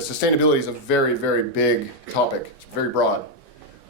sustainability is a very, very big topic. It's very broad.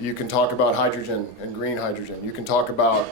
You can talk about hydrogen and green hydrogen. You can talk about,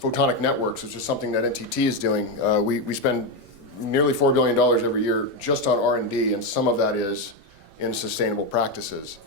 photonic networks, which is something that NTT is doing. We spend nearly $4 billion every year just on R&D, and some of that is in sustainable practices.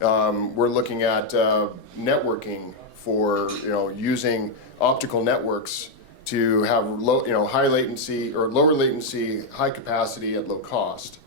We're looking at networking for, using optical networks to have high latency or lower latency, high capacity at low cost.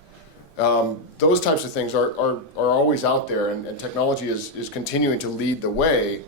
Those types of things are always out there, and technology is continuing to lead the way.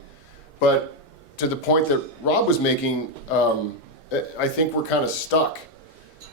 But to the point that Rob was making, I think we're kind of stuck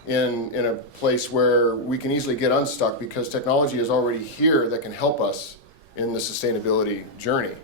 in a place where we can easily get unstuck because technology is already here that can help us in the sustainability journey.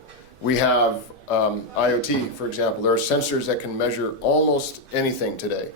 We have IoT, for example. There are sensors that can measure almost anything today.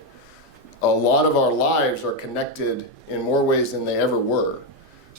A lot of our lives are connected in more ways than they ever were.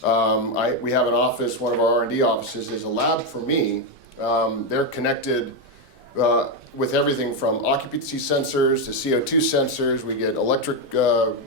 We have an office, one of our R&D offices is a lab for me. They're connected with everything from occupancy sensors to CO2 sensors. We get electric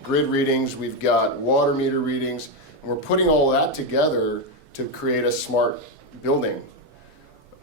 grid readings, we've got water meter readings, and we're putting all that together to create a smart building.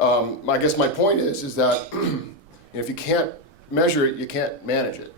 I guess my point is that if you can't measure it, you can't manage it.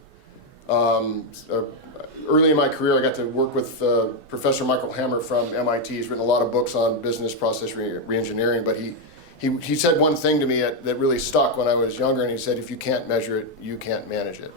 Early in my career, I got to work with Professor Michael Hammer from MIT. He's written a lot of books on business process reengineering, but he said one thing to me that really stuck when I was younger, and he said, if you can't measure it, you can't manage it.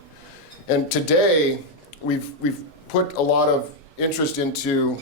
And today, we've put a lot of interest into,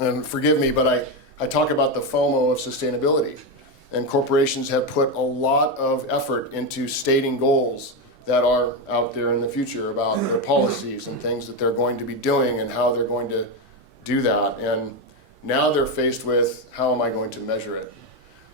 and forgive me, but I talk about the FOMO of sustainability. And corporations have put a lot of effort into stating goals that are out there in the future about their policies and things that they're going to be doing and how they're going to do that. And now they're faced with, how am I going to measure it?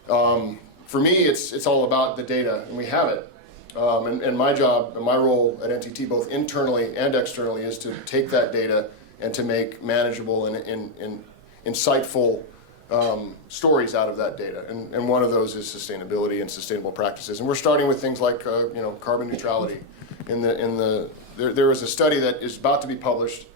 For me, it's all about the data, and we have it. And my job and my role at NTT, both internally and externally, is to take that data and to make manageable and insightful stories out of that data, and one of those is sustainability and sustainable practices. And we're starting with things like carbon neutrality. There is a study that is about to be published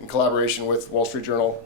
in collaboration with Wall Street Journal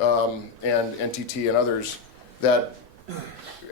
and NTT and others that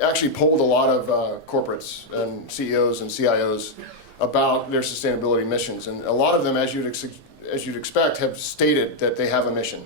actually polled a lot of corporates and CEOs and CIOs about their sustainability missions, and a lot of them, as you'd expect, have stated that they have a mission.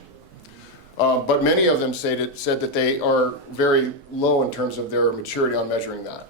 But many of them said that they are very low in terms of their maturity on measuring that.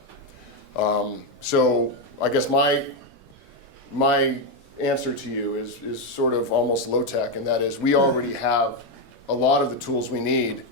So I guess my answer to you is sort of almost low-tech, and that is we already have a lot of the tools we need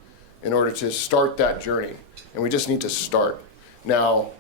in order to start that journey, and we just need to start. Now,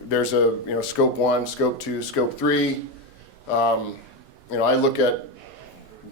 there's a scope 1, scope 2, scope 3. I look at,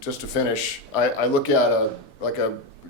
just to finish, I look at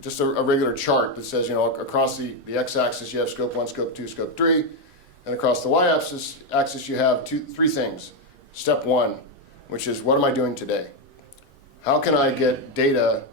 just a regular chart that says, across the x-axis you have scope 1, scope 2, scope 3, and across the y-axis you have three things. Step 1, which is, what am I doing today? How can I get data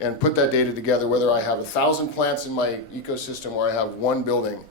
and put that data together, whether I have 1,000 plants in my ecosystem or I have one building?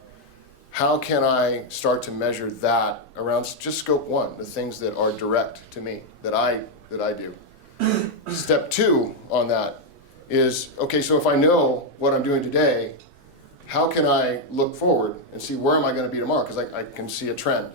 How can I start to measure that around just scope 1, the things that are direct to me, that I do? Step 2 on that is, okay, so if I know what I'm doing today, how can I look forward and see where am I going to be tomorrow? Because I can see a trend.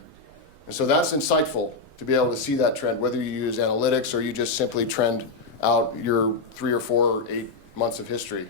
And so that's insightful to be able to see that trend, whether you use analytics or you just simply trend out your 3 or 4 or 8 months of history.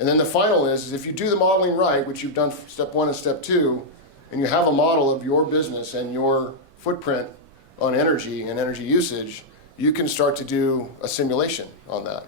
And then the final is if you do the modeling right, which you've done step 1 and step 2, and you have a model of your business and your footprint on energy and energy usage, you can start to do a simulation on that.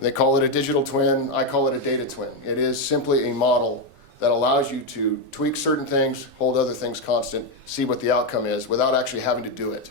They call it a digital twin. I call it a data twin. It is simply a model that allows you to tweak certain things, hold other things constant, see what the outcome is without actually having to do it.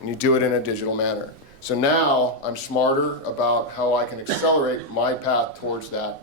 And you do it in a digital manner. So now I'm smarter about how I can accelerate my path towards that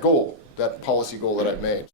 goal, that policy goal that I've made.